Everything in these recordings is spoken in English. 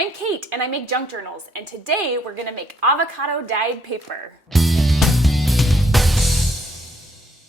I'm Kate and I make junk journals, and today we're gonna make avocado dyed paper.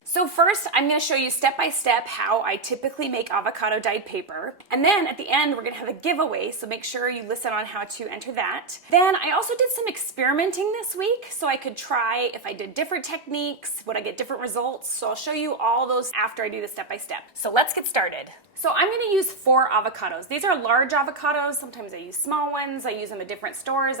So first, I'm going to show you step by step how I typically make avocado dyed paper. And then at the end, we're going to have a giveaway, so make sure you listen on how to enter that. Then I also did some experimenting this week, so I could try if I did different techniques, would I get different results? So I'll show you all those after I do the step by step. So let's get started. So I'm going to use 4 avocados. These are large avocados. Sometimes I use small ones. I use them at different stores.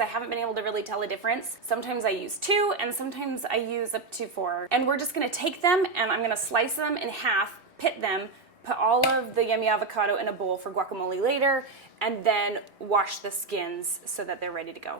I haven't been able to really tell the difference. Sometimes I use 2 and sometimes I use up to 4. And we're just going to take them and I'm going to slice them in half, pit them, put all of the yummy avocado in a bowl for guacamole later, and then wash the skins so that they're ready to go.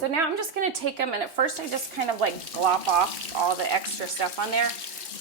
So now I'm just going to take them, and at first I just kind of like glop off all the extra stuff on there,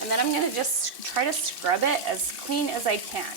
and then I'm going to just try to scrub it as clean as I can.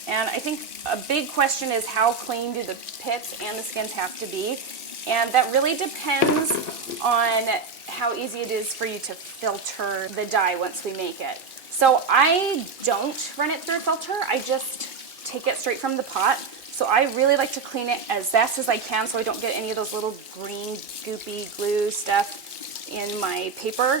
And I think a big question is, how clean do the pits and the skins have to be? And that really depends on how easy it is for you to filter the dye once we make it. So I don't run it through a filter, I just take it straight from the pot. So I really like to clean it as fast as I can so I don't get any of those little green goopy glue stuff in my paper.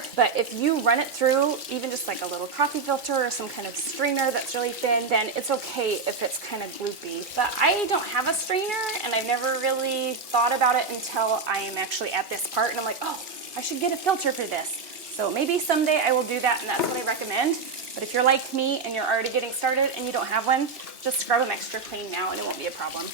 But if you run it through even just like a little coffee filter or some kind of strainer that's really thin, then it's okay if it's kind of gloopy. But I don't have a strainer and I've never really thought about it until I am actually at this part and I'm like, oh, I should get a filter for this. So maybe someday I will do that, and that's what I recommend. But if you're like me and you're already getting started and you don't have one, just scrub them extra clean now and it won't be a problem.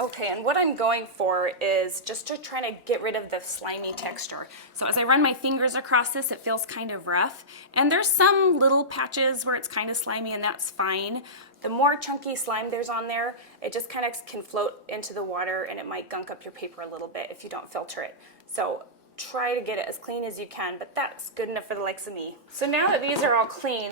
Okay, and what I'm going for is just to try to get rid of the slimy texture. So as I run my fingers across this, it feels kind of rough. And there's some little patches where it's kind of slimy, and that's fine. The more chunky slime there's on there, it just kind of can float into the water and it might gunk up your paper a little bit if you don't filter it. So try to get it as clean as you can, but that's good enough for the likes of me. So now that these are all clean,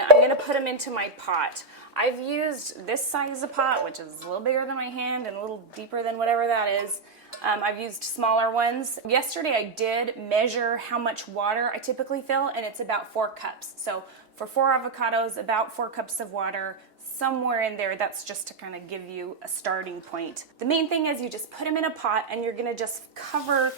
I'm gonna put them into my pot. I've used this size of pot, which is a little bigger than my hand and a little deeper than whatever that is. I've used smaller ones. Yesterday I did measure how much water I typically fill, and it's about 4 cups. So for 4 avocados, about 4 cups of water, somewhere in there. That's just to kind of give you a starting point. The main thing is you just put them in a pot and you're gonna just cover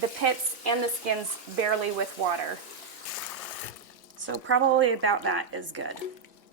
the pits and the skins barely with water. So probably about that is good.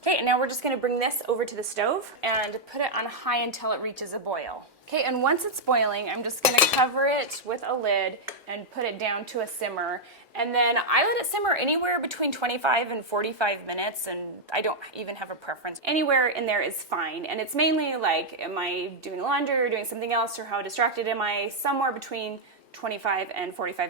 Okay, and now we're just gonna bring this over to the stove and put it on high until it reaches a boil. Okay, and once it's boiling, I'm just gonna cover it with a lid and put it down to a simmer. And then I let it simmer anywhere between 25 and 45 minutes, and I don't even have a preference. Anywhere in there is fine, and it's mainly like, am I doing laundry or doing something else, or how distracted am I? Somewhere between 25 and 45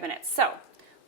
minutes. So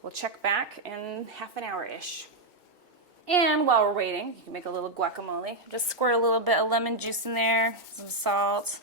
we'll check back in half an hour-ish. And while we're waiting, you can make a little guacamole. Just squirt a little bit of lemon juice in there, some salt,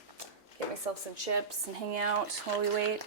get myself some chips and hang out while we wait.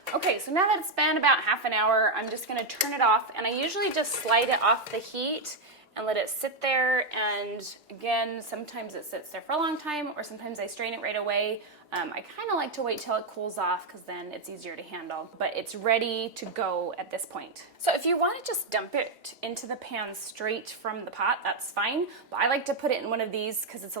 Okay, so now that it's been about half an hour, I'm just gonna turn it off, and I usually just slide it off the heat and let it sit there. And again, sometimes it sits there for a long time, or sometimes I strain it right away. I kind of like to wait till it cools off because then it's easier to handle, but it's ready to go at this point. So if you want to just dump it into the pan straight from the pot, that's fine, but I like to put it in one of these because it's a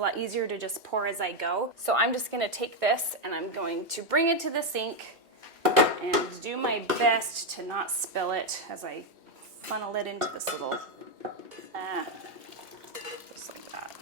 lot easier to just pour as I go. So I'm just going to take this and I'm going to bring it to the sink and do my best to not spill it as I funnel it into this little, just like that.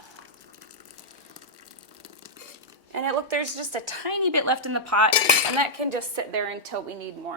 And look, there's just a tiny bit left in the pot, and that can just sit there until we need more.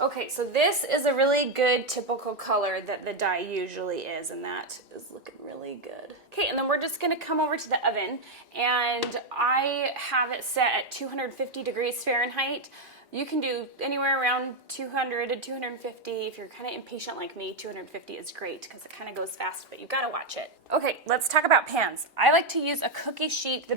Okay, so this is a really good typical color that the dye usually is, and that is looking really good. Okay, and then we're just gonna come over to the oven, and I have it set at 250 degrees Fahrenheit. You can do anywhere around 200 to 250. If you're kind of impatient like me, 250 is great because it kind of goes fast, but you gotta watch it. Okay, let's talk about pans. I like to use a cookie sheet the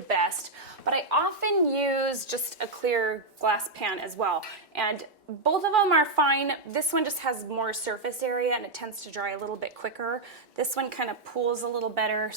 best, but I often use just a clear glass pan as well. And both of them are fine. This one just has more surface area and it tends to dry a little bit quicker. This one kind of pools a little better,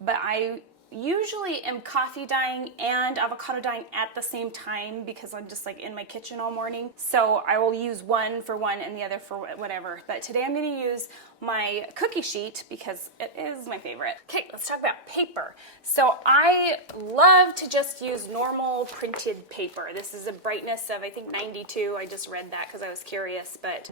but I usually am coffee dyeing and avocado dyeing at the same time because I'm just like in my kitchen all morning. So I will use one for one and the other for whatever. But today I'm going to use my cookie sheet because it is my favorite. Okay, let's talk about paper. So I love to just use normal printed paper. This is a brightness of I think 92. I just read that because I was curious, but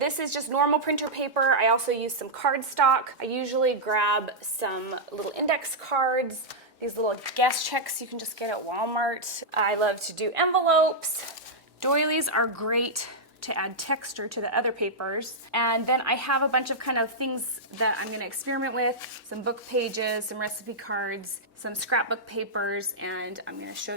this is just normal printer paper. I also use some cardstock. I usually grab some little index cards. These little guest checks you can just get at Walmart. I love to do envelopes. Doilies are great to add texture to the other papers. And then I have a bunch of kind of things that I'm gonna experiment with. Some book pages, some recipe cards, some scrapbook papers, and I'm gonna show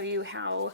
you how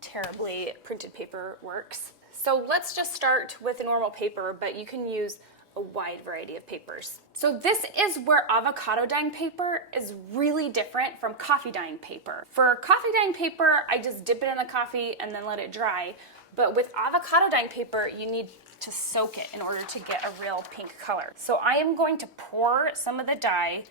terribly printed paper works. So let's just start with a normal paper, but you can use a wide variety of papers. So this is where avocado dyeing paper is really different from coffee dyeing paper. For coffee dyeing paper, I just dip it in the coffee and then let it dry. But with avocado dyeing paper, you need to soak it in order to get a real pink color. So I am going to pour some of the dye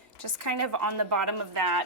just kind of on the bottom of that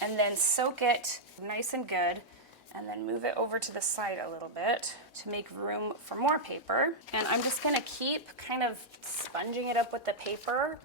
and then soak it nice and good. And then move it over to the side a little bit to make room for more paper. And I'm just gonna keep kind of sponging it up with the paper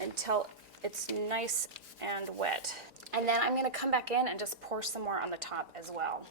until it's nice and wet. And then I'm gonna come back in and just pour some more on the top as well.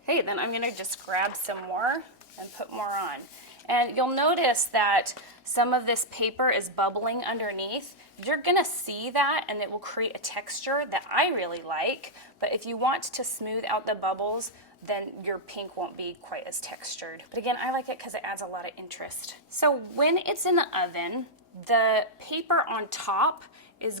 Okay, then I'm gonna just grab some more and put more on. And you'll notice that some of this paper is bubbling underneath. You're gonna see that and it will create a texture that I really like. But if you want to smooth out the bubbles, then your pink won't be quite as textured. But again, I like it because it adds a lot of interest. So when it's in the oven, the paper on top is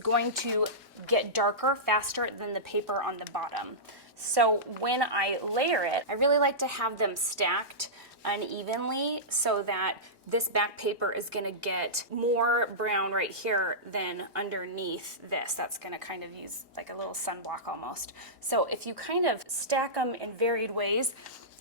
going to get darker faster than the paper on the bottom. So when I layer it, I really like to have them stacked unevenly so that this back paper is going to get more brown right here than underneath this. That's going to kind of use like a little sunblock almost. So if you kind of stack them in varied ways,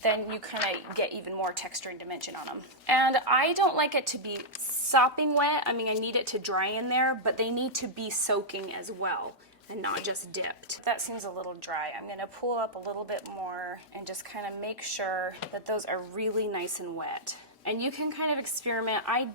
then you kind of get even more texture and dimension on them. And I don't like it to be sopping wet. I mean, I need it to dry in there, but they need to be soaking as well and not just dipped. That seems a little dry. I'm gonna pull up a little bit more and just kind of make sure that those are really nice and wet. And you can kind of experiment. I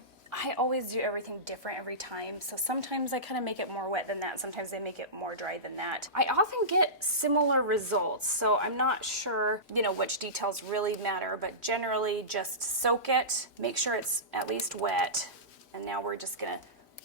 always do everything different every time. So sometimes I kind of make it more wet than that. Sometimes I make it more dry than that. I often get similar results. So I'm not sure, which details really matter, but generally just soak it, make sure it's at least wet. And now we're just gonna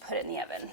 put it in the oven.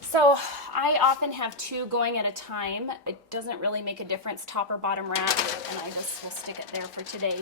So I often have two going at a time. It doesn't really make a difference, top or bottom wrap, and I just will stick it there for today.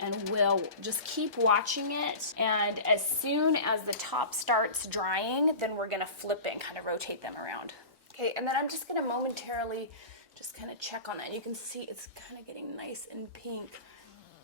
And we'll just keep watching it. And as soon as the top starts drying, then we're gonna flip it and kind of rotate them around. Okay, and then I'm just gonna momentarily just kind of check on that. You can see it's kind of getting nice and pink.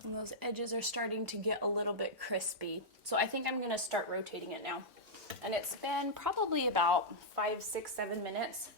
And those edges are starting to get a little bit crispy. So I think I'm gonna start rotating it now. And it's been probably about 5, 6, 7 minutes.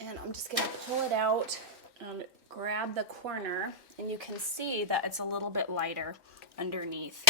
And I'm just gonna pull it out and grab the corner, and you can see that it's a little bit lighter underneath.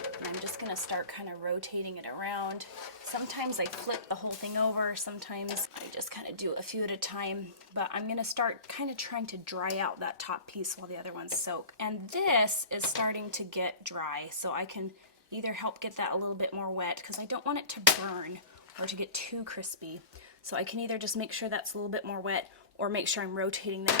And I'm just gonna start kind of rotating it around. Sometimes I flip the whole thing over, sometimes I just kind of do a few at a time, but I'm gonna start kind of trying to dry out that top piece while the other ones soak. And this is starting to get dry, so I can either help get that a little bit more wet because I don't want it to burn or to get too crispy. So I can either just make sure that's a little bit more wet or make sure I'm rotating that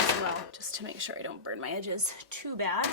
as well, just to make sure I don't burn my edges too bad.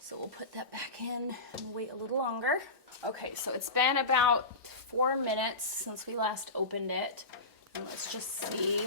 So we'll put that back in and wait a little longer. Okay, so it's been about 4 minutes since we last opened it. And let's just see.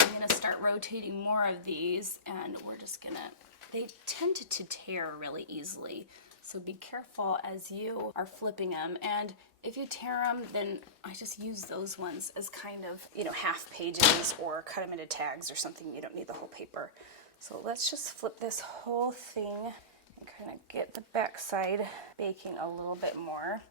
I'm gonna start rotating more of these, and we're just gonna, they tend to tear really easily. So be careful as you are flipping them. And if you tear them, then I just use those ones as kind of, half pages or cut them into tags or something. You don't need the whole paper. So let's just flip this whole thing and kind of get the back side baking a little bit more.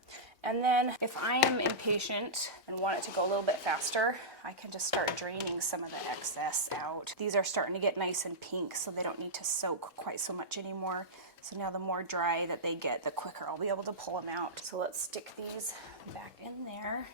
And then if I am impatient and want it to go a little bit faster, I can just start draining some of the excess out. These are starting to get nice and pink, so they don't need to soak quite so much anymore. So now the more dry that they get, the quicker I'll be able to pull them out. So let's stick these back in there.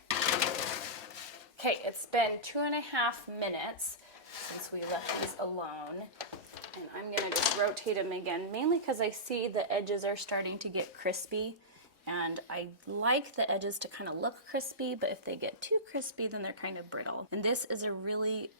Okay, it's been 2.5 minutes. since we left these alone. And I'm gonna just rotate them again, mainly because I see the edges are starting to get crispy. And I like the edges to kind of look crispy, but if they get too crispy, then they're kind of brittle. And this is a really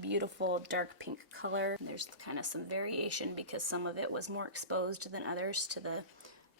beautiful dark pink color. There's kind of some variation because some of it was more exposed than others to the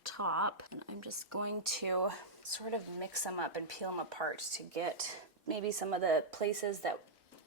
top. And I'm just going to sort of mix them up and peel them apart to get maybe some of the places that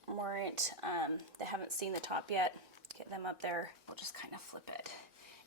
weren't, that haven't seen the top yet, get them up there. We'll just kind of flip it.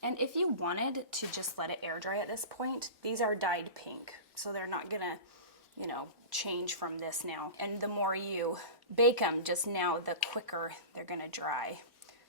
And if you wanted to just let it air dry at this point, these are dyed pink, so they're not gonna, you know, change from this now. And the more you bake them just now, the quicker they're gonna dry.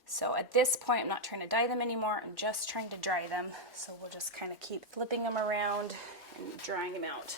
So at this point, I'm not trying to dye them anymore, I'm just trying to dry them. So we'll just kind of keep flipping them around and drying them out.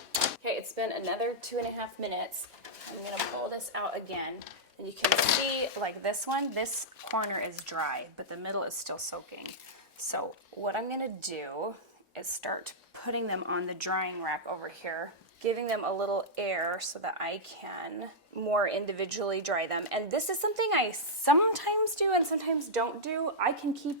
Okay, it's been another 2.5 minutes. I'm gonna pull this out again. And you can see, like this one, this corner is dry, but the middle is still soaking. So what I'm gonna do is start putting them on the drying rack over here, giving them a little air so that I can more individually dry them. And this is something I sometimes do and sometimes don't do. I can keep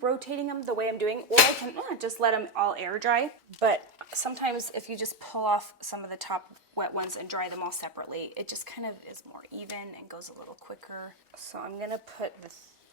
rotating them the way I'm doing, or I can just let them all air dry. But sometimes if you just pull off some of the top wet ones and dry them all separately, it just kind of is more even and goes a little quicker. So I'm gonna put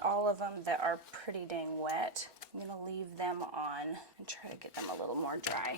all of them that are pretty dang wet, I'm gonna leave them on and try to get them a little more dry.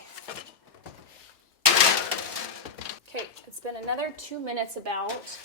Okay, it's been another 2 minutes about,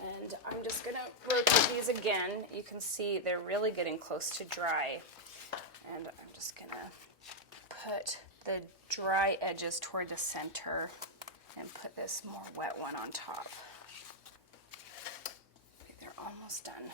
and I'm just gonna rotate these again. You can see they're really getting close to dry. And I'm just gonna put the dry edges toward the center and put this more wet one on top. Okay, they're almost done.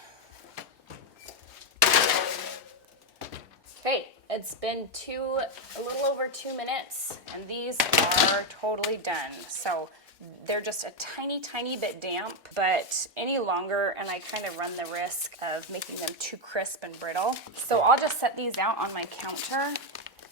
Okay, it's been a little over 2 minutes, and these are totally done. So they're just a tiny, tiny bit damp, but any longer and I kind of run the risk of making them too crisp and brittle. So I'll just set these out on my counter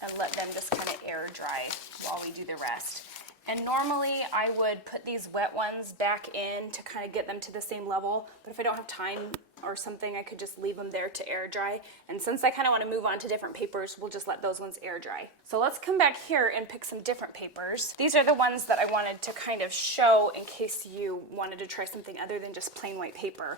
and let them just kind of air dry while we do the rest. And normally I would put these wet ones back in to kind of get them to the same level, but if I don't have time or something, I could just leave them there to air dry. And since I kind of want to move on to different papers, we'll just let those ones air dry. So let's come back here and pick some different papers. These are the ones that I wanted to kind of show in case you wanted to try something other than just plain white paper.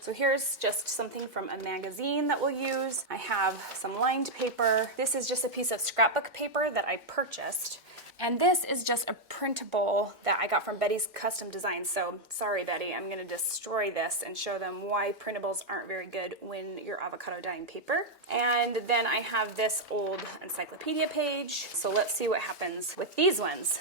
So here's just something from a magazine that we'll use. I have some lined paper. This is just a piece of scrapbook paper that I purchased. And this is just a printable that I got from Betty's Custom Designs. So sorry, Betty, I'm gonna destroy this and show them why printables aren't very good when you're avocado dyeing paper. And then I have this old encyclopedia page. So let's see what happens with these ones.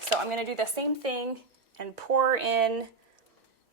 So I'm gonna do the same thing and pour in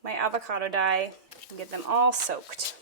my avocado dye and get them all soaked.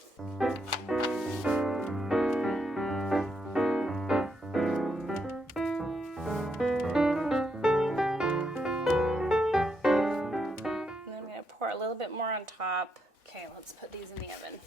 A little bit more on top. Okay, let's put these in the oven.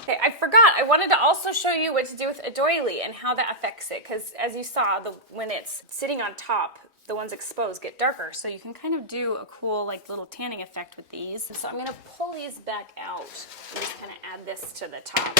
Okay, I forgot. I wanted to also show you what to do with a doily and how that affects it, because as you saw, when it's sitting on top, the ones exposed get darker, so you can kind of do a cool like little tanning effect with these. So I'm going to pull these back out and just kind of add this to the top.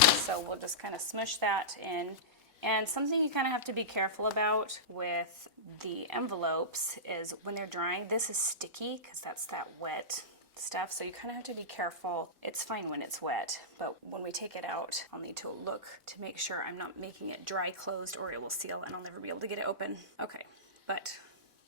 So we'll just kind of smush that in. And something you kind of have to be careful about with the envelopes is when they're drying, this is sticky because that's that wet stuff. So you kind of have to be careful. It's fine when it's wet, but when we take it out, I'll need to look to make sure I'm not making it dry closed or it will seal and I'll never be able to get it open. Okay, but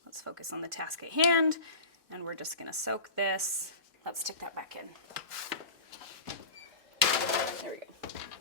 let's focus on the task at hand. And we're just gonna soak this. Let's stick that back in. There we go.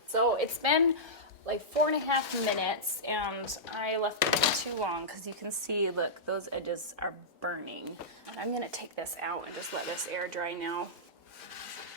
So it's been like 4.5 minutes, and I left it too long because you can see, look, those edges are burning. And I'm gonna take this out and just let this air dry now.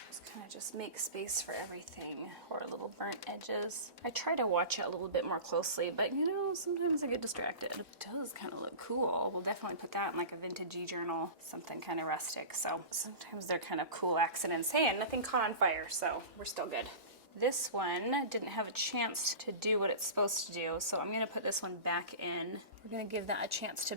Just kind of just make space for everything, or little burnt edges. I try to watch it a little bit more closely, but you know, sometimes I get distracted. It does kind of look cool. We'll definitely put that in like a vintagey journal, something kind of rustic. So sometimes they're kind of cool accidents. Hey, and nothing caught on fire, so we're still good. This one didn't have a chance to do what it's supposed to do, so I'm gonna put this one back in. We're gonna give that a chance to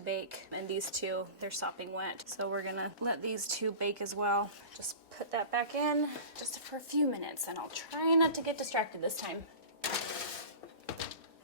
bake, and these two, they're sopping wet. So we're gonna let these two bake as well. Just put that back in just for a few minutes, and I'll try not to get distracted this time.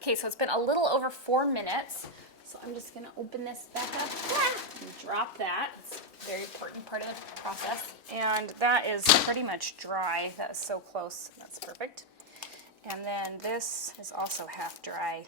Okay, so it's been a little over 4 minutes. So I'm just gonna open this back up and drop that. It's a very important part of the process. And that is pretty much dry. That is so close. That's perfect. And then this is also half dry.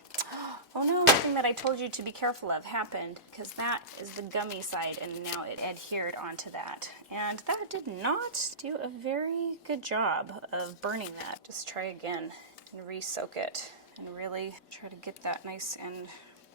Oh no, the thing that I told you to be careful of happened, because that is the gummy side and now it adhered onto that. And that did not do a very good job of burning that. Just try again and re-soak it and really try to get that nice and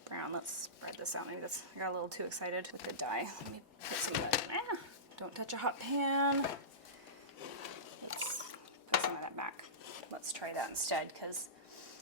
brown. Let's spread this out. Maybe I got a little too excited with the dye. Let me put some of that. Don't touch a hot pan. Let's put some of that back. Let's try that instead, because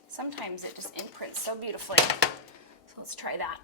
sometimes it just imprints so beautifully. So let's try that.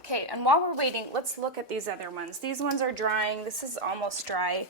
Okay, and while we're waiting, let's look at these other ones. These ones are drying. This is almost dry.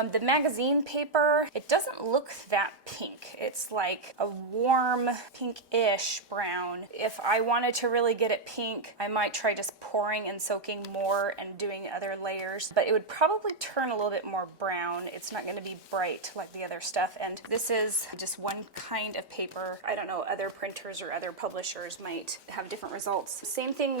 The magazine paper, it doesn't look that pink. It's like a warm pinkish brown. If I wanted to really get it pink, I might try just pouring and soaking more and doing other layers, but it would probably turn a little bit more brown. It's not going to be bright like the other stuff. And this is just one kind of paper. I don't know, other printers or other publishers might have different results. Same thing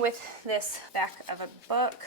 with this back of a book.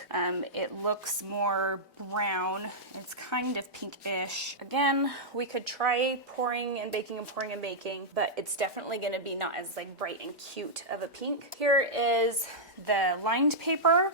It looks more brown. It's kind of pinkish. Again, we could try pouring and baking and pouring and baking, but it's definitely going to be not as like bright and cute of a pink. Here is the lined paper.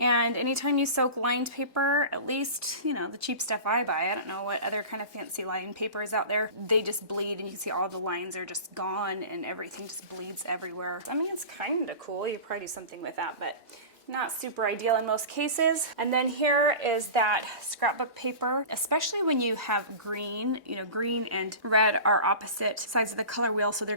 And anytime you soak lined paper, at least, you know, the cheap stuff I buy, I don't know what other kind of fancy lined paper is out there, they just bleed and you can see all the lines are just gone and everything just bleeds everywhere. I mean, it's kind of cool. You probably do something with that, but not super ideal in most cases. And then here is that scrapbook paper, especially when you have green, you know, green and red are opposite sides of the color wheel, so they're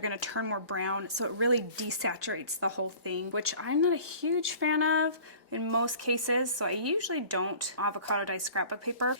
gonna turn more brown. So it really desaturates the whole thing, which I'm not a huge fan of in most cases. So I usually don't avocado dye scrapbook paper.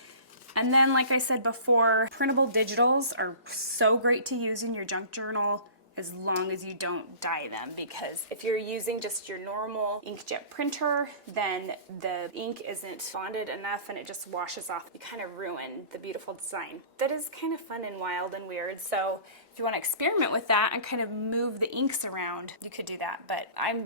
And then, like I said before, printable digitals are so great to use in your junk journal, as long as you don't dye them, because if you're using just your normal inkjet printer, then the ink isn't bonded enough and it just washes off. You kind of ruin the beautiful design. That is kind of fun and wild and weird. So if you want to experiment with that and kind of move the inks around, you could do that. But I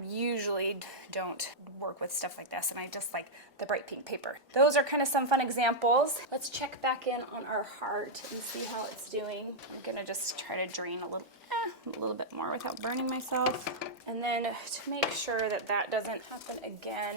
usually don't work with stuff like this, and I just like the bright pink paper. Those are kind of some fun examples. Let's check back in on our heart and see how it's doing. I'm gonna just try to drain a little bit more without burning myself. And then to make sure that that doesn't happen again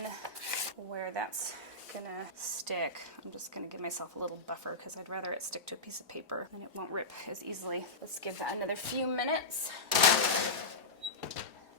where that's gonna stick, I'm just gonna give myself a little buffer because I'd rather it stick to a piece of paper and it won't rip as easily. Let's give that another few minutes.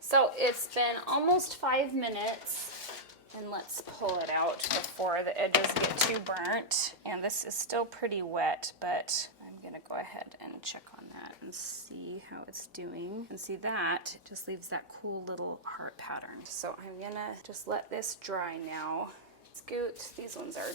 So it's been almost 5 minutes, and let's pull it out before the edges get too burnt. And this is still pretty wet, but I'm gonna go ahead and check on that and see how it's doing. And see, that just leaves that cool little heart pattern. So I'm gonna just let this dry now. Scoot, these ones are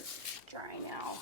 dry now.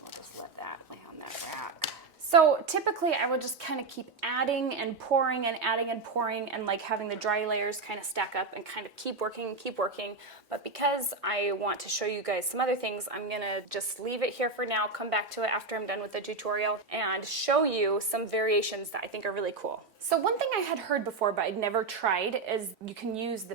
We'll just let that lay on that rack. So typically I would just kind of keep adding and pouring and adding and pouring and like having the dry layers kind of stack up and kind of keep working and keep working. But because I want to show you guys some other things, I'm gonna just leave it here for now, come back to it after I'm done with the tutorial and show you some variations that I think are really cool. So one thing I had heard before but I'd never tried is you can use the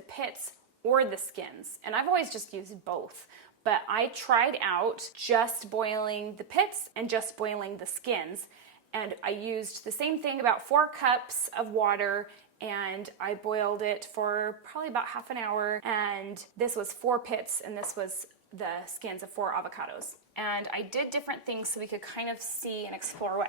pits or the skins. And I've always just used both. But I tried out just boiling the pits and just boiling the skins. And I used the same thing, about 4 cups of water, and I boiled it for probably about half an hour. And this was 4 pits, and this was the skins of 4 avocados. And I did different things so we could kind of see and explore what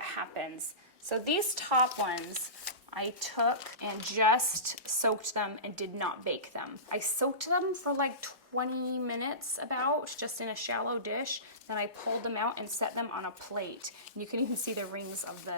happens. So these top ones, I took and just soaked them and did not bake them. I soaked them for like 20 minutes about, just in a shallow dish. Then I pulled them out and set them on a plate. And you can even see the rings of the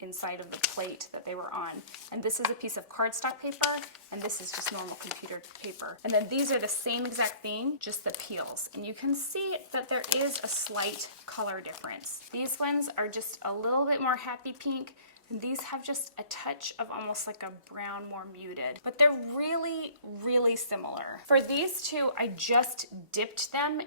inside of the plate that they were on. And this is a piece of cardstock paper, and this is just normal computer paper. And then these are the same exact thing, just the peels. And you can see that there is a slight color difference. These ones are just a little bit more happy pink, and these have just a touch of almost like a brown, more muted. But they're really, really similar. For these two, I just dipped them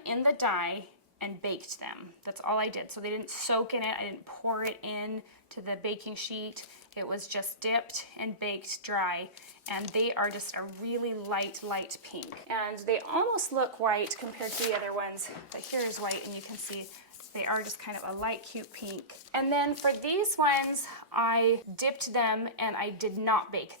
in the dye and baked them. That's all I did. So they didn't soak in it. I didn't pour it in to the baking sheet. It was just dipped and baked dry. And they are just a really light pink. And they almost look white compared to the other ones, but here's white, and you can see they are just kind of a light, cute pink. And then for these ones, I dipped them and I did not bake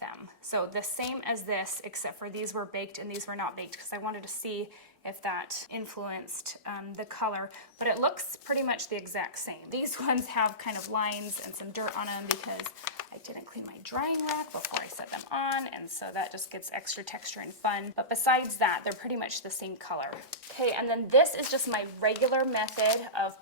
them. So the same as this, except for these were baked and these were not baked, because I wanted to see if that influenced the color, but it looks pretty much the exact same. These ones have kind of lines and some dirt on them because I didn't clean my drying rack before I set them on, and so that just gets extra texture and fun. But besides that, they're pretty much the same color. Okay, and then this is just my regular method of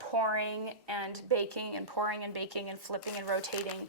pouring and baking and pouring and baking and flipping and rotating.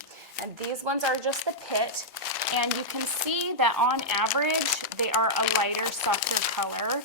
And these ones are just the pit, and you can see that on average, they are a lighter, softer color.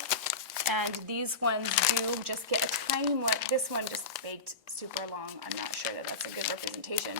And these ones do just get a tiny more, this one just baked super long. I'm not sure that that's a good representation.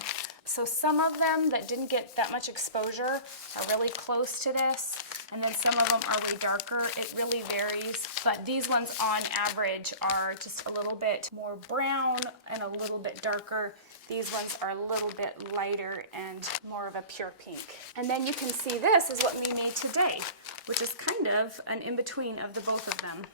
So some of them that didn't get that much exposure are really close to this, and then some of them are way darker. It really varies, but these ones on average are just a little bit more brown and a little bit darker. These ones are a little bit lighter and more of a pure pink. And then you can see this is what we made today, which is kind of an in-between of the both of them.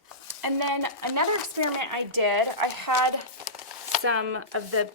And then another experiment I did, I had some of the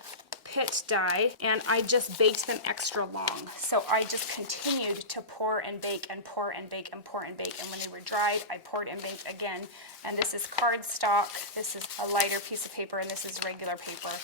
pit dye and I just baked them extra long. So I just continued to pour and bake and pour and bake and pour and bake. And when they were dried, I poured and baked again. And this is cardstock, this is a lighter piece of paper, and this is regular paper.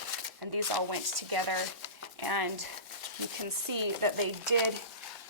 And these all went together, and you can see that they did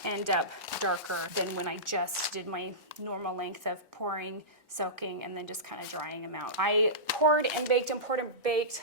end up darker than when I just did my normal length of pouring, soaking, and then just kind of drying them out. I poured and baked and poured and baked,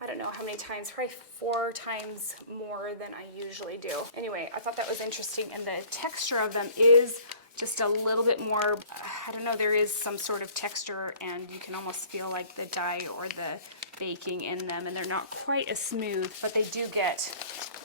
I don't know how many times, probably 4 times more than I usually do. Anyway, I thought that was interesting, and the texture of them is just a little bit more, I don't know, there is some sort of texture, and you can almost feel like the dye or the baking in them, and they're not quite as smooth, but they do get,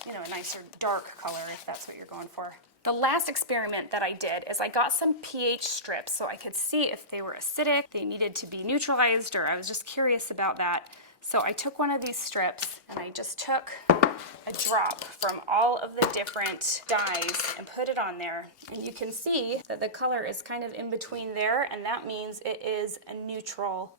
you know, a nicer dark color if that's what you're going for. The last experiment that I did is I got some pH strips so I could see if they were acidic, they needed to be neutralized, or I was just curious about that. So I took one of these strips and I just took a drop from all of the different dyes and put it on there. And you can see that the color is kind of in between there, and that means it is a neutral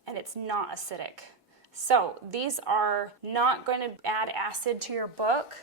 and it's not acidic. So these are not going to add acid to your book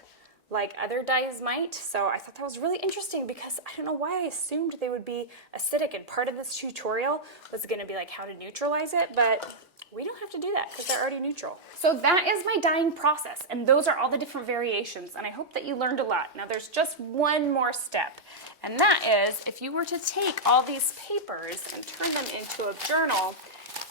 like other dyes might. So I thought that was really interesting because I don't know why I assumed they would be acidic, and part of this tutorial was going to be like how to neutralize it, but we don't have to do that because they're already neutral. So that is my dyeing process, and those are all the different variations, and I hope that you learned a lot. Now there's just one more step, and that is if you were to take all these papers and turn them into a journal,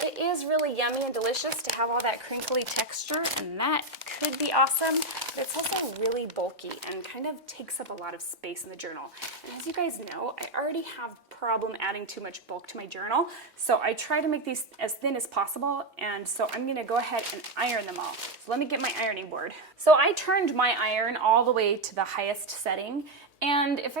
it is really yummy and delicious to have all that crinkly texture, and that could be awesome, but it's also really bulky and kind of takes up a lot of space in the journal. And as you guys know, I already have problem adding too much bulk to my journal, so I try to make these as thin as possible, and so I'm gonna go ahead and iron them all. So let me get my ironing board. So I turned my iron all the way to the highest setting, and if I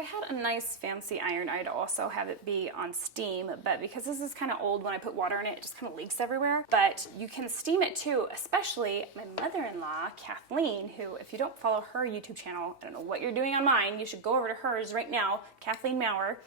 had a nice fancy iron, I'd also have it be on steam, but because this is kind of old, when I put water in it, it just kind of leaks everywhere. But you can steam it too, especially my mother-in-law, Kathleen, who, if you don't follow her YouTube channel, I don't know what you're doing on mine, you should go over to hers right now, Kathleen Maurer.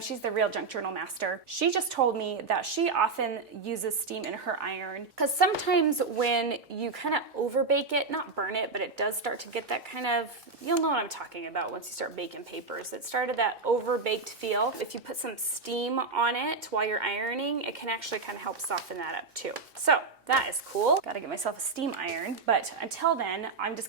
She's the real junk journal master. She just told me that she often uses steam in her iron because sometimes when you kind of over bake it, not burn it, but it does start to get that kind of, you'll know what I'm talking about once you start baking papers. It started that over baked feel. If you put some steam on it while you're ironing, it can actually kind of help soften that up too. So that is cool. Gotta get myself a steam iron. But until then, I'm just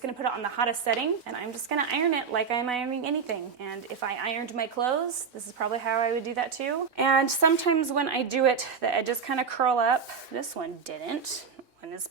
gonna put it on the hottest setting, and I'm just gonna iron it like I'm ironing anything. And if I ironed my clothes, this is probably how I would do that too. And sometimes when I do it, the edges kind of curl up. This one didn't. One is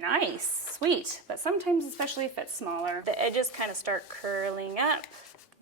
Nice, sweet. But sometimes, especially if it's smaller, the edges kind of start curling up.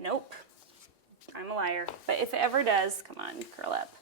Nope, I'm a liar. But if it ever does, come on, curl up.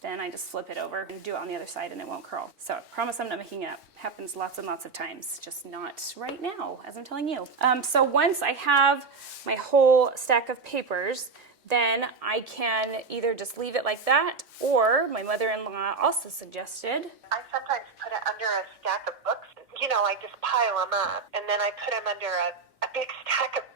Then I just flip it over and do it on the other side and it won't curl. So I promise I'm not making it up. Happens lots and lots of times, just not right now, as I'm telling you. So once I have my whole stack of papers, then I can either just leave it like that, or my mother-in-law also suggested, I sometimes put it under a stack of books. You know, I just pile them up, and then I put them under a big stack of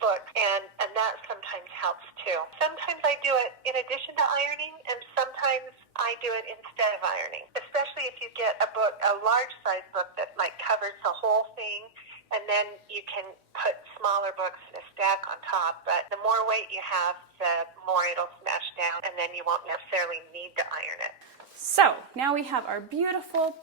books, and that sometimes helps too. Sometimes I do it in addition to ironing, and sometimes I do it instead of ironing, especially if you get a book, a large size book that like covers the whole thing, and then you can put smaller books in a stack on top. But the more weight you have, the more it'll smash down, and then you won't necessarily need to iron it. So now we have our beautiful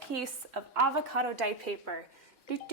piece of avocado dyed paper. Yay!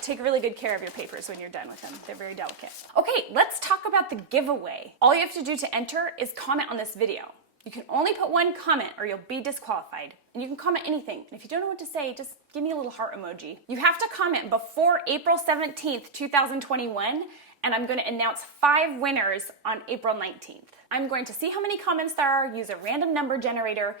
Take really good care of your papers when you're done with them. They're very delicate. Okay, let's talk about the giveaway. All you have to do to enter is comment on this video. You can only put one comment or you'll be disqualified. And you can comment anything. And if you don't know what to say, just give me a little heart emoji. You have to comment before April 17th, 2021, and I'm going to announce 5 winners on April 19th. I'm going to see how many comments there are, use a random number generator,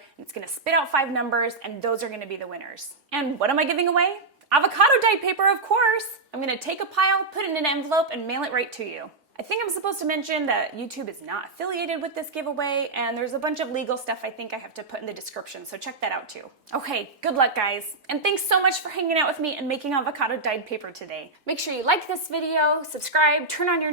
and it's going to spit out 5 numbers, and those are going to be the winners. And what am I giving away? Avocado dyed paper, of course. I'm going to take a pile, put it in an envelope, and mail it right to you. I think I'm supposed to mention that YouTube is not affiliated with this giveaway, and there's a bunch of legal stuff I think I have to put in the description, so check that out too. Okay, good luck guys, and thanks so much for hanging out with me and making avocado dyed paper today. Make sure you like this video, subscribe, turn on your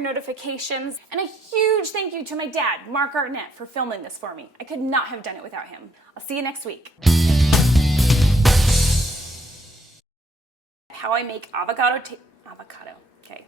notifications, and a huge thank you to my dad, Mark Arnett, for filming this for me. I could not have done it without him. I'll see you next week. How I make avocado. Okay.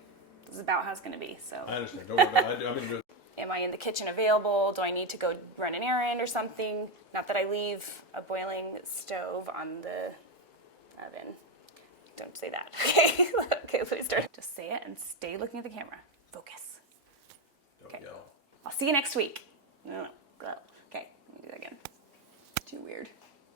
This is about how it's going to be, so. I understand. Don't worry about it. I'm going to do it. Am I in the kitchen available? Do I need to go run an errand or something? Not that I leave a boiling stove on the oven. Don't say that, okay? Okay, let me start. Just say it and stay looking at the camera. Focus. Don't yell. I'll see you next week. No. Okay, let me do that again. Too weird.